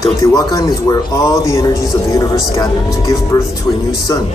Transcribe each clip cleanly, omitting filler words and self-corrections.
Teotihuacan is where all the energies of the universe gather to give birth to a new sun.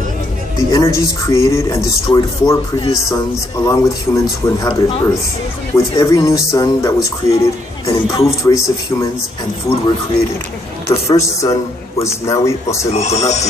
The energies created and destroyed 4 previous suns along with humans who inhabited Earth. With every new sun that was created, an improved race of humans and food were created. The first sun was Nawi Ocelotonati,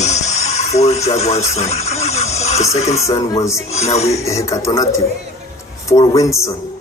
4 jaguar sun. The second sun was Nawi Ehekatonatu, 4 wind sun.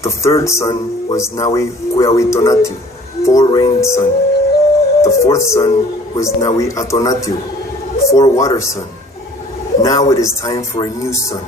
The third sun was Nawi Cuehuitonatu, 4 rain sun. The fourth sun was Nawi Atonatu, 4 water sun. Now it is time for a new sun,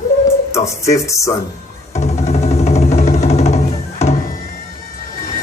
the 5th sun.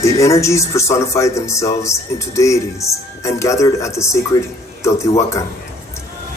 The energies personified themselves into deities and gathered at the sacred Teotihuacan.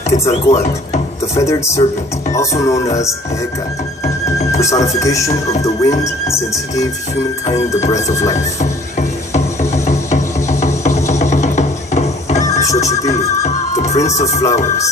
Quetzalcoatl, the feathered serpent, also known as Ehecat, personification of the wind since he gave humankind the breath of life. Xochipilli, the Prince of Flowers.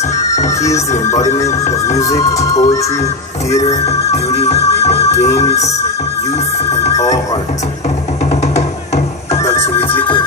He is the embodiment of music, poetry, theater, beauty, games, youth, and all art. Xalchihuitlique,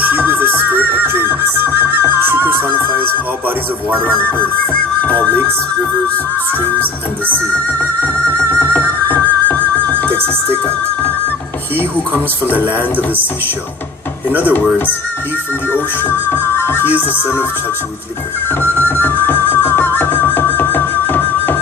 she with a skirt of jades. She personifies all bodies of water on earth, all lakes, rivers, streams, and the sea. Texistecat, he who comes from the land of the seashell. In other words, he from the ocean. He is the son of Xalchihuitlique.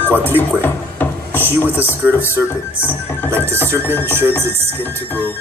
Coatlicue, she with a skirt of serpents. Like the serpent sheds its skin to grow,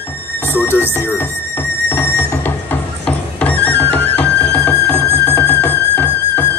so does the earth.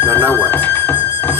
Nanahuatl,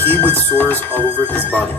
he with sores all over his body.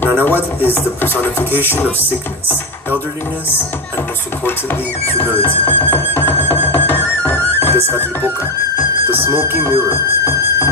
Nanahuatl is the personification of sickness, elderliness, and most importantly, humility. Tezcatlipoca, the smoky mirror,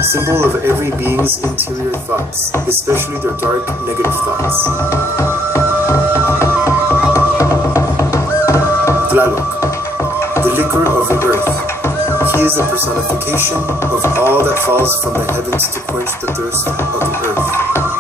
symbol of every being's interior thoughts, especially their dark, negative thoughts. Tlaloc, the liquor of the earth. He is a personification of all that falls from the heavens to quench the thirst of the earth.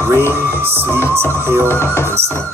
Rain, sleet, hail, and snow.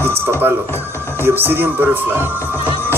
Itzpapaloc, the obsidian butterfly.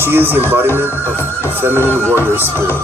She is the embodiment of the feminine warrior spirit,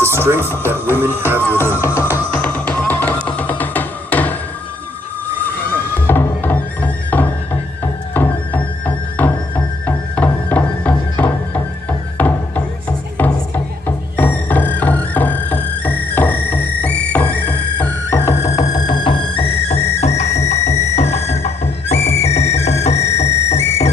the strength that women have within.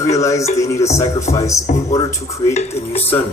Realized they need a sacrifice in order to create a new sun.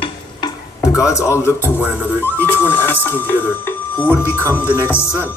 The gods all looked to one another, each one asking the other, who would become the next sun?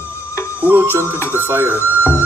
Who will jump into the fire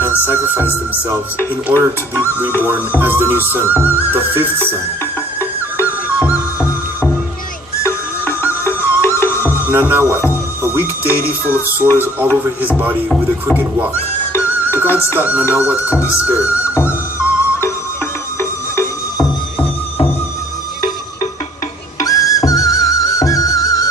and sacrifice themselves in order to be reborn as the new sun, the 5th sun? Nanahuatl, a weak deity full of sores all over his body with a crooked walk. The gods thought Nanahuatl could be spared.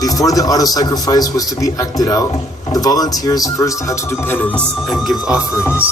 Before the auto-sacrifice was to be acted out, the volunteers first had to do penance and give offerings.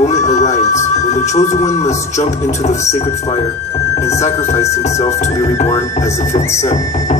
moment arrives when the chosen one must jump into the sacred fire and sacrifice himself to be reborn as the fifth son.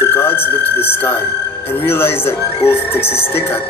The gods looked to the sky and realized that both Texistecat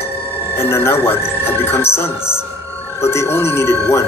and Nanahuatl had become sons, but they only needed one.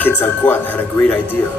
Quetzalcoatl had a great idea.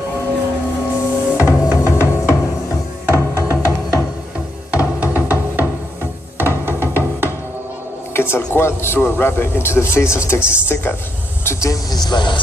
Quetzalcoatl threw a rabbit into the face of Texistecat to dim his light,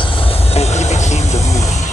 and he became the moon.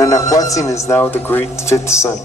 Nanahuatzin is now the great fifth son.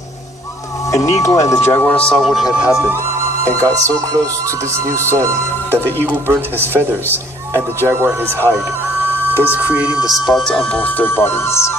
An eagle and the jaguar saw what had happened and got so close to this new son that the eagle burnt his feathers and the jaguar his hide, thus creating the spots on both their bodies.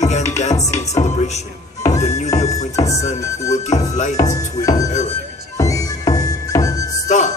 Began dancing in celebration of the newly appointed son who will give light to a new era. Stop!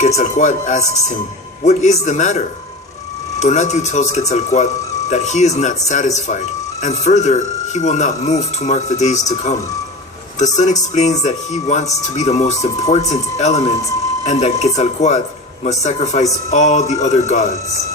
Quetzalcoatl asks him, "What is the matter?" Tonatiuh tells Quetzalcoatl that he is not satisfied, and further, he will not move to mark the days to come. The son explains that he wants to be the most important element and that Quetzalcoatl must sacrifice all the other gods.